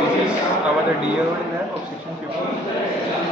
This is our DRO lab of section 50.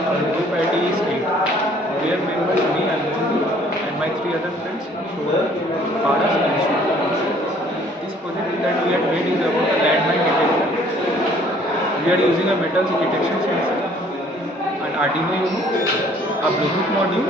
Our group ID is 8. We are members, me, Almondi, and my 3 other friends, Shoaib, Paras, and Shu. This project that we have made is about a landmine detection. We are using a metal detection sensor, an Arduino Uno, a Bluetooth module,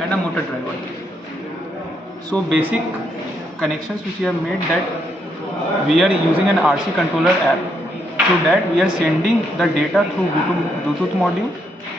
and a motor driver. So basic connections which we have made, that we are using an RC controller app. Through that we are sending the data through Bluetooth module,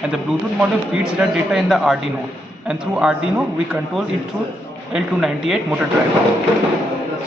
and the Bluetooth module feeds that data in the Arduino, and through Arduino we control it through L298 motor driver.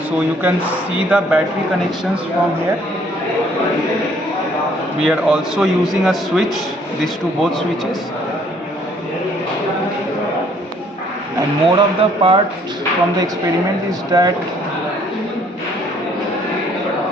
So you can see the battery connections from here. We are also using a switch, these two both switches. And more of the part from the experiment is that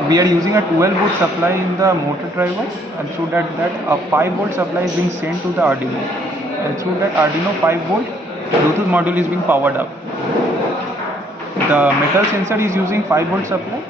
we are using a 12 volt supply in the motor driver, and through that a 5 volt supply is being sent to the Arduino, and through that Arduino 5 volt Bluetooth module is being powered up. The metal sensor is using 5 volt supply,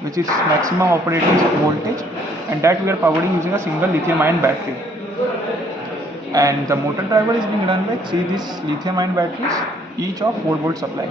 which is maximum operating voltage, and that we are powering using a single lithium ion battery. And the motor driver is being run by 3 these lithium ion batteries, each of 4 volt supply.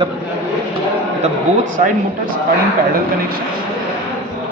The both side motors are in parallel connections,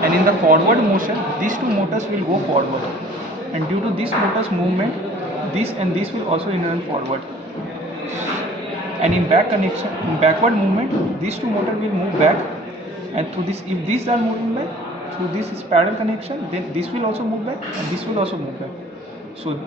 and in the forward motion these two motors will go forward, and due to this motor's movement, this and this will also run forward. And in backward movement, these two motors will move back, and through this, if these are moving back, through this is parallel connection, then this will also move back and this will also move back. So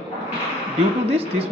due to this this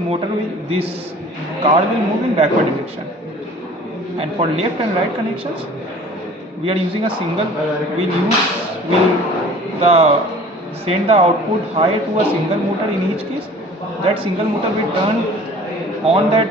car will move in backward direction. And for left and right connections, we are using a single, send the output high to a single motor in each case. That single motor will turn on the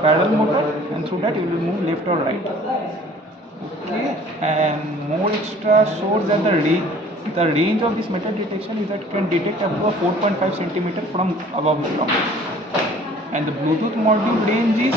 parallel motor, and through that it will move left or right. Okay, and more extra shows that the range of this metal detection is that it can detect up to a 4.5 centimeter from above the ground. And the Bluetooth module range is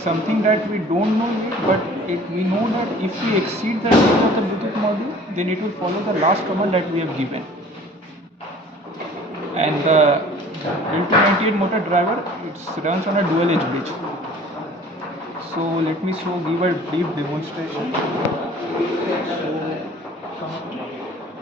something that we don't know yet, but we know that if we exceed the range of the Bluetooth module, then it will follow the last command that we have given. And the L298 motor driver, it runs on a dual edge bridge. So let me give a brief demonstration. So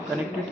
connect it.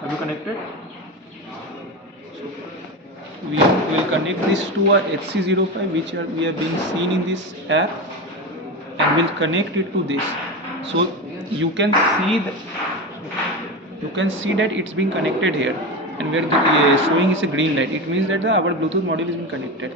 Have you connected? We will connect this to a HC05, which we are being seen in this app, and we'll connect it to this. So you can see that it's being connected here, and we are showing it's a green light. It means that our Bluetooth module is being connected,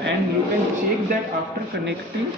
and you can check that after connecting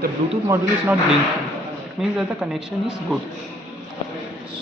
the Bluetooth module is not blinking. It means that the connection is good.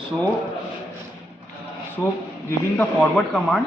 So giving the forward command,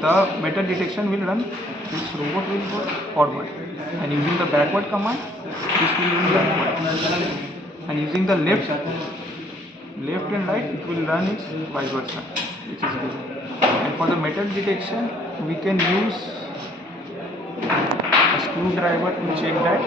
the metal detection will run, this robot will go forward, and using the backward command, this will run backward, and using the left and right, it will run it vice versa, which is good. And for the metal detection, we can use a screwdriver to check that.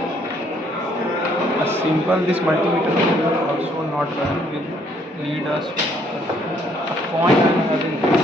This multimeter will also not run, will need us a coin and having this.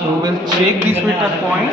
So we'll check this with a coin,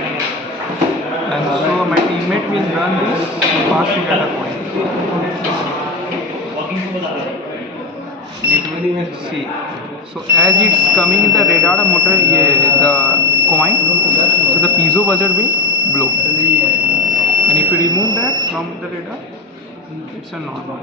and so my teammate will run this to pass to get a coin. It will see. So as it's coming in the radar motor, the coin, so the piezo buzzer will blow. And if you remove that from the radar, it's a normal.